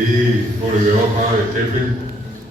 Y por el baja de Tepe,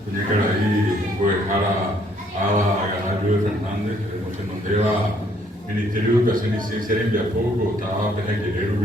llegar ahí, pues, a la de Fernández, se nos lleva Ministerio de Educación y Ciencia en Viapoco, estaba apenas Guerrero,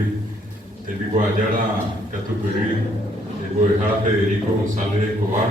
te digo allá la Catuperi, pues, a Federico González Escobar,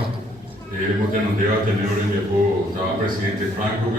hemos tenido a tener en Viapoco, estaba presidente Franco,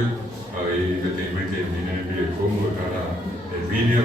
ahí me tengo que venir en Viapoco, de cara a Emilia,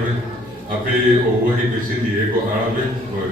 a pe o hubo que Diego Árabe, pues,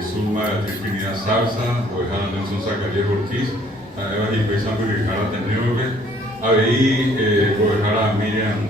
Suma Trinidad Salsa, o Nelson Zacarías Ortiz, y pensando que Jara Teneuve, ahí Miriam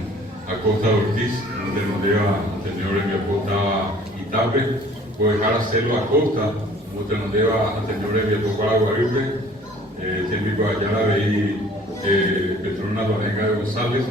Acosta Ortiz, donde nos lleva Teneuve mi Acosta Itape, pues Celo Acosta, donde nos lleva Teneuve mi Acosta Guaribe, Técnico Ayala veí Petrona Lorenga de González,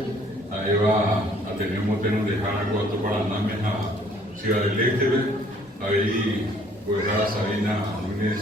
ahí va a tener un montón de Jara Cuatro Paraná, a Ciudad del Este, ahí pues a Sabina Núñez,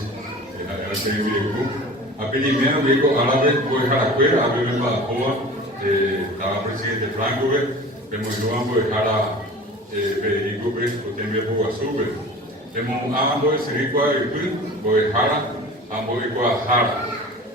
a Pilimena, Vico Árabe, pues a la cueva, a Bebe Badajoa, estaba presidente Franco, hemos ido pues a Federico, pues también por Azúcar, hemos ambos de Sirico a pues ambos de Jara.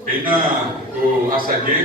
Pena con Asayé,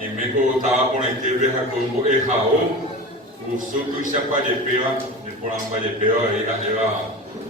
y me estaba por la izquierda como el Jao, Usutu y Chapayepea, de por Ambayepea, ahí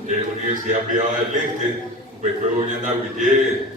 la Universidad Privada del Este, pues fue oyendo a Guille,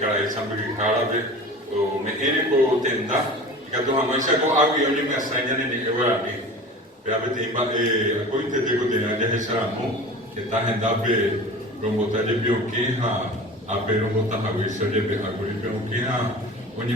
Caray San Árabe, o Mejeneko Tenda, y que todos amantes con agua y hoy me asañan en el Guaraní. Pero a veces, a cointe de que tenía ya ese ramo, que está en Dape, con botas de Bionqueja, a Pedro Botas a Guisa, de Bionqueja, oye,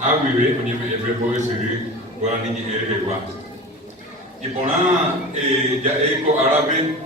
agua y ve, oye, me voy a decidir, Guaraní y el Guaraní. Y por nada, ya eco árabe,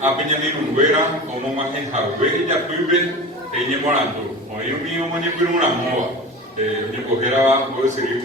a Peñamir Unguera, como más en Javé, ya Pibe, Peña Morando. Hoy un mío, mañana por una moda. Oye, cogera, voy a decir,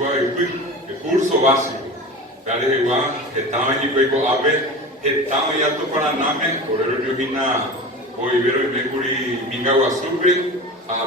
el curso básico. Dale, igual, estaba en Ipeco Ave, estaba ya tu para Name, por el Yogina, hoy vieron el Mercury Mingaguazube,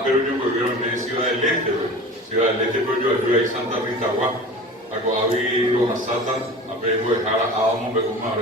pero yo vieron en Ciudad del Este, Ciudad del Este, pues yo ayudé ahí Santa Rita Guá. Ako avi los asatan, ape voy a Adamo, me como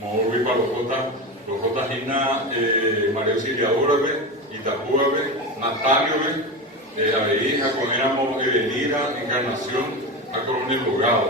Morbi para los Jotas Hina, María Auxiliadora, Itapúa, Natalio, ahí con éramos Evelira, Encarnación, a Coronel Logado.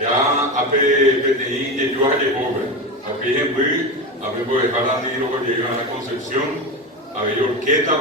Ya ape PTI, que yo a Jehová, ape Henry, ape voy a dejar a ti lo que llega a la Concepción, ape Orqueta,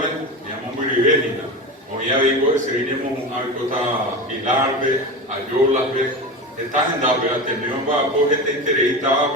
llamamos muy ribénina. Hoy ya digo, seríamos una cosa Pilarbe, Ayolabe, esta gente tenemos bajo gente interesada,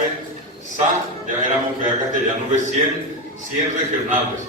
ya éramos castellanos de 100 regionales.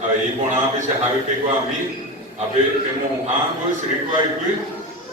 Ahí por nada que se sabe que a mí, hemos algo de Sirico ahí,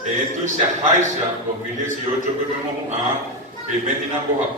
esto y se haisa 2018, pero hemos imaginamos a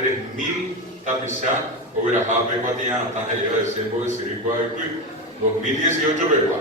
3.000 tapizar, o verá, Pecuatiana, tan allá de Sembo de Sirico ahí, 2018, pero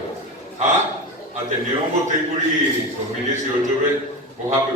Ateneo Boticuri 2018,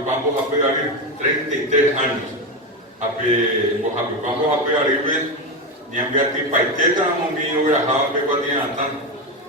vamos a pegar 33 años. Vamos a pegar ni a mi paiteta, no me lo grababa, pero tenía tan.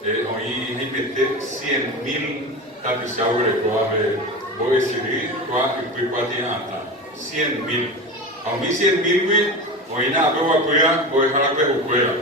Hoy hay meter 100.000 tapizados, voy a decir, cuál 100.000. A mí 100.000, hoy nada, voy a dejar a pejucuera.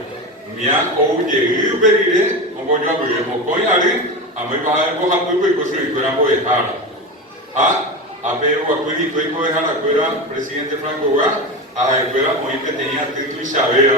Mía, o llegué, veré, como yo abriremos, voy a ir. A mí va a dejar a y pues si fuera de Jara. A ver, a dejar a fuera presidente Franco Gá, a fuera hoy que tenía título y saber,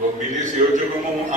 2018 como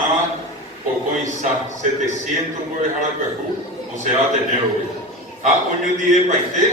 poco en 700 por dejar a Cacú, o sea, a tener hoy. Hoy en día paité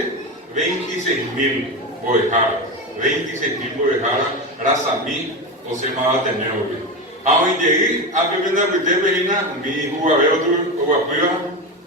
26.000 por dejar, 26.000 por dejar, gracias a mí, o sea, va a tener hoy. Hoy llegué a primera vez, mi jugador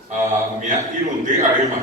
a mi irundí arema,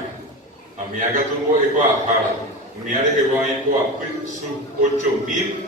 a mi acá tuvo eco a Jara, mi área llegó a sus 8.000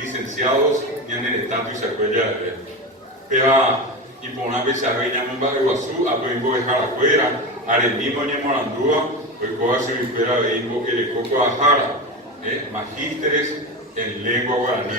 licenciados ya en el estado y se acuerda pero y por una vez se había llamado a Iguazú, a Pueblo de Jara afuera, a Renimo y Morandúa, pues coja su espera de Ingo el coco a Jara, magísteres en lengua guaraní.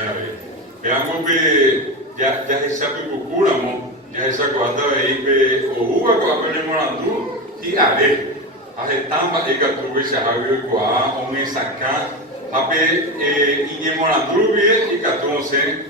Veamos que ya se sabe cucúramo, ya esa cosa ahí que o uva con el morandú y haré. Hace tamba y que tuve se ha habido igual, un sacar Ape Iñemorandrubie y Catonce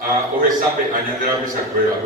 a Ojesape añadera Pisacuera.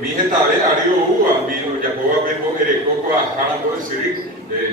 Mi jetabe Ario Uva, mi Yacoba Bebo Erecoco a Jarambo de Siri,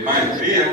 maestría,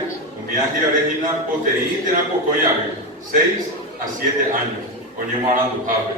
mi ágil Regina Poteí, tena Pocoyabe, 6 a 7 años, Oñemorandu Ape.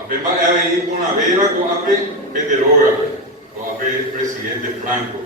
Ape va a ir con una vera con Ape Penderoga, o Ape presidente Franco.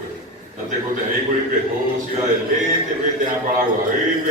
Ante Coterícula y Pejó, Ciudad del Este, tena Paraguay,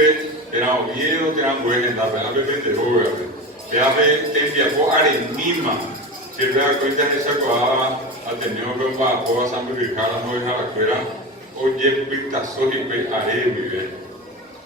tena Oviedo, tena Buenos, Ape Penderoga. Ape Tendiaco Arenima. Si el vea cuenta en esa coada, ha tenido que va a poder San Virjara, no dejar la cuera, oye, pitazo y pe arevi,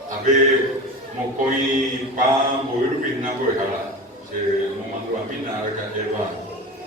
a ver, mocoi pan, boiru pinnaco de jara, se no mandó a minar, que lleva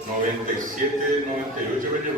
97, 98 años,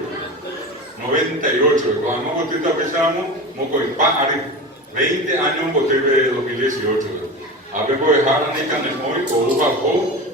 98, cuando nosotros pensamos, mocoi pan, arevi, 20 años, botel de 2018, a ver, pues jara ni canemoi, o uva,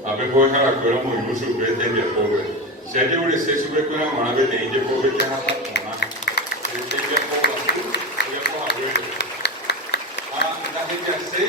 a ver, voy a dejar la cuera muy mucho, que es de mi pobre. Si hay un exceso de cuera, van a ver de ella pobre que es hasta tomar. Si ella pobre azul, ella pobre abuelo. La gente así,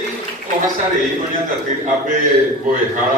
hojas haré, con ya te ape, voy a dejar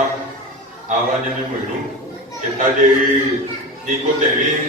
a dañar muy bien. Que está allí, Nico Temín,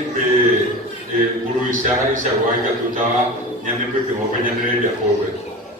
Buruizá y Saguay, que tú estabas, ya me preguntó que ya me ella pobre.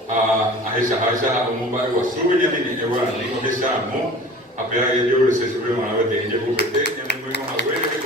A esa, un bomba de guasú, ya me dijo, Nico, esa amor. Apenas yo les he una vez de ella porque ya no me a ver que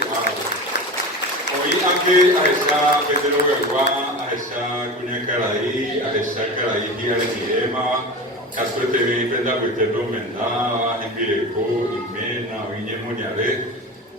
hoy aunque a esa Pedro Galván, a esa Cuña Caraí, a esa Caraí y a Ema, caso de TV Pedro Pedro Mendá, en Pireco, Imena, Viña Moñaré,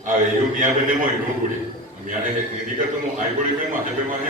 a ver yo me aprendemos en un guri, me han indicado como hay guri que más jefe más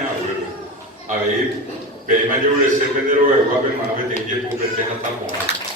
a ver, pero mayor les he Pedro Galván, pero una vez de ella porque te hasta poner.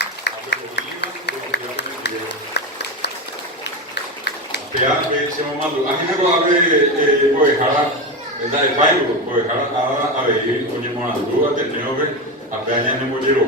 Ya se me mandó, a mí me va a ver, pues, jara, ¿verdad? El baile, pues, jara, a ver, oye, Morandú, a tener que, a ver, ya no me quiero,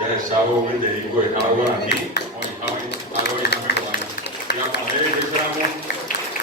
ya el sábado, que te digo, es jara guaraní, oye, a lo que me van a, y a poner, que seamos,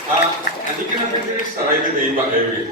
a ti que no me interesa, que te iba a ver,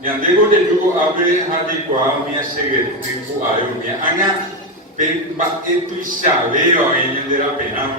me han dicho que yo, a ver, a ti, cuál, me hace que tipo, a ver, me haga, pero, esto y saber, a ver, de la pena,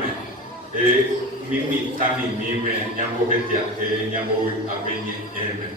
Mimi tani mime nyambo hetia nyambo abini eme.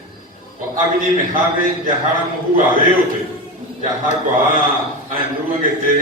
O abini me have jahara mohu aveote. Jahakwa anduga ngete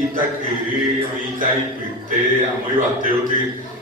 itakiri itaipite amoi bateote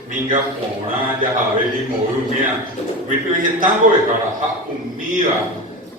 minga pona jahave di mohu mia. Witu yetango ekara ha umia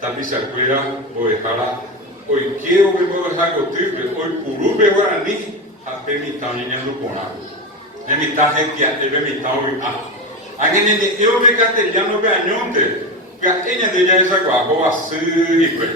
tapisa kwera boekara. Hoy quiero que puedo dejar contigo, hoy purube guaraní a permitir nyambo pona. En mi gente, en mi alguien en eu me castellano beañonte, que ella de ella esa guapo así, pues,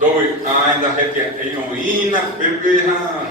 doy en la gente, en oína, perpeja,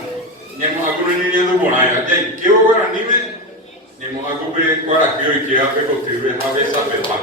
ni hemos agregado por ahí, ya que ahora ni hemos agregado para que hoy quiera construir a esa pepa,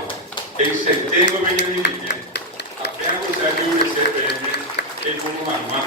el centeno venía ni bien, apenas se ha ido de CPM, el uno más.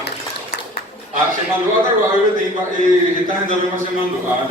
Se mandó a trabajar de esta gente se mandó a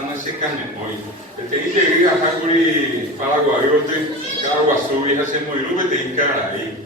no se caña hoy. Tenía que ir a Jacuri Paraguay, Caguazú, y hace muy luz de cara ahí.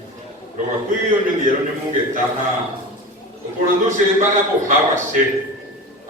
Lo que fui yo me dieron yo que estaba, o por la dulce de para pojar a ser.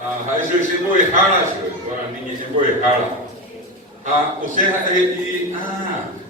A eso se puede dejar, para niños se puede dejar. O sea,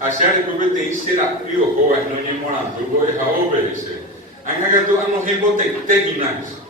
hacer el que te dice la río joven, no ni morando, voy a dejar obedecer. Han agarrado a los ejemplos técnicos.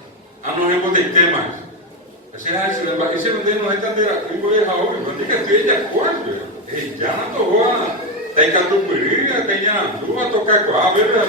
No hemos de temas. Ese no es tan de la tribu de Jaúl, no es que estoy de acuerdo. Ya no tocó a Taicatupiría, que ya no va a tocar con ¿verdad?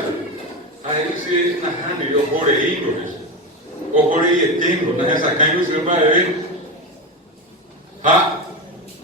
A ese, y yo por ahí, o por ahí tengo, no es acá, no se va a ver.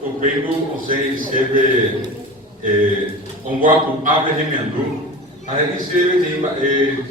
O vengo, o sea, se ve un guapo, abre de mi andú. A ele se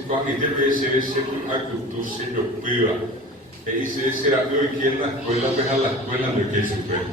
com a gente se agricultura se preocupa e se será eu que na escola pegar a escola no que super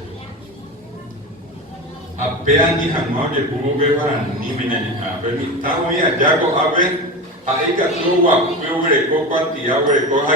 a pea ni hanmao de como beba ni menina permita hoy allá go ave a ega troa eu greco quantia greco ha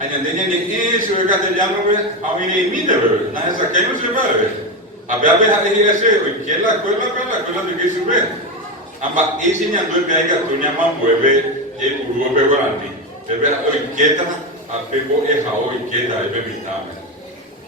añadeña ni eso de castellano a mí ni mide na esa que no se va a ver a ese hoy que la escuela de que super Amba enseñando el que hay que tuña más mueve el puro guaraní. Pero hoy quieta a pepo e hao I queda e bemitame.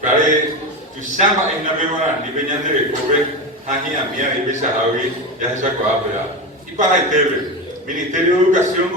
Kare tu sama e na memora ni benyande re kobe hahi a mia e besa hawi ya esa ko apera. E para teve Ministerio de Educação